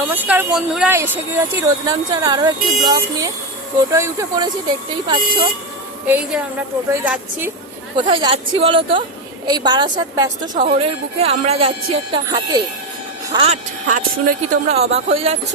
নমস্কার বন্ধুরা, এসে গেছি রোজনামচার আরও একটি ব্লগ নিয়ে। টোটোয় উঠে পড়েছি, দেখতেই পাচ্ছ। এই যে আমরা টোটোয় যাচ্ছি। কোথায় যাচ্ছি বলো তো? এই বারাসাত ব্যস্ত শহরের বুকে আমরা যাচ্ছি একটা হাট শুনে কি তোমরা অবাক হয়ে যাচ্ছ?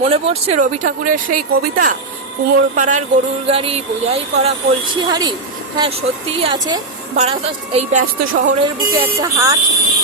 মনে পড়ছে রবি ঠাকুরের সেই কবিতা, কুমোরপাড়ার গরুর গাড়ি বোঝাই করা কলসি হাড়ি। হ্যাঁ, সত্যিই আছে বারাসাত এই ব্যস্ত শহরের বুকে একটা হাট,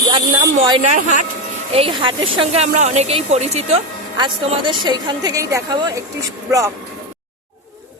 যার নাম ময়নার হাট। এই হাটের সঙ্গে আমরা অনেকেই পরিচিত। আজ তোমাদের সেইখান থেকেই দেখাবো একটি ব্লগ।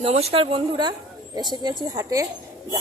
নমস্কার বন্ধুরা, এসে গেছি হাটে।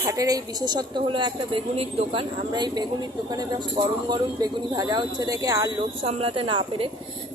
হাটের এই বিশেষত্ব হলো একটা বেগুনির দোকান। আমরা এই বেগুনির দোকানে বেশ গরম গরম বেগুনি ভাজা হচ্ছে দেখে আর লোভ সামলাতে না পেরে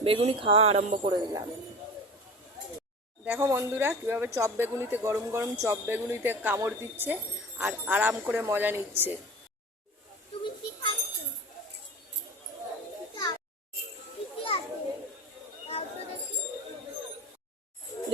বেগুনি খাওয়া আরম্ভ করে দিলাম। দেখো বন্ধুরা, কীভাবে চপ বেগুনিতে গরম গরম চপ বেগুনিতে কামড় দিচ্ছে আর আরাম করে মজা নিচ্ছে।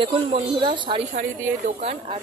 দেখুন বন্ধুরা, সারি সারি দিয়ে দোকান, আর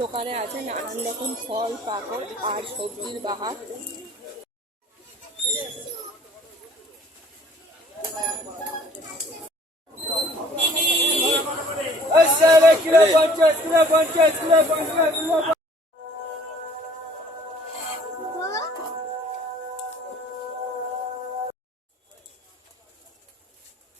দোকানে আছে নানান রকম ফল পাকড় আর সবজির বাহার।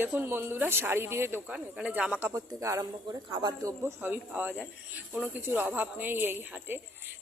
দেখুন বন্ধুরা, শাড়ি দিয়ে দোকান। এখানে জামা কাপড় থেকে আরম্ভ করে খাবার দ্রব্য সবই পাওয়া যায়। কোনো কিছুর অভাব নেই এই হাটে।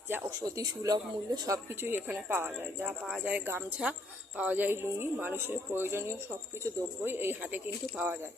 যা অতি সুলভ মূল্যে সব কিছুই এখানে পাওয়া যায়। যা পাওয়া যায় গামছা, পাওয়া যায় লুঙ্গি, মানুষের প্রয়োজনীয় সব কিছু দ্রব্যই এই হাটে কিন্তু পাওয়া যায়।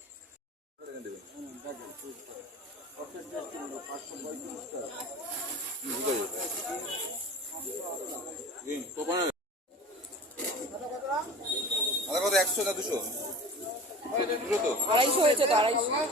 আড়াইশো হয়েছে তো, 250।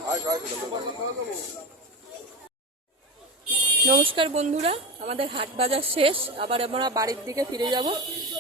নমস্কার বন্ধুরা, আমাদের হাট বাজার শেষ। আবার আমরা বাড়ির দিকে ফিরে যাব।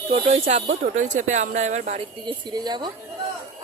টোটোয় চাপবো, টোটোয় চেপে আমরা এবার বাড়ির দিকে ফিরে যাব।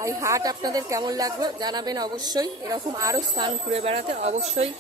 এই হাট আপনাদের কেমন লাগলো জানাবেন অবশ্যই। এরকম আরও স্থান ঘুরে বেড়াতে অবশ্যই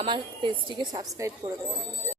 আমার পেজটিকে সাবস্ক্রাইব করে দেবেন।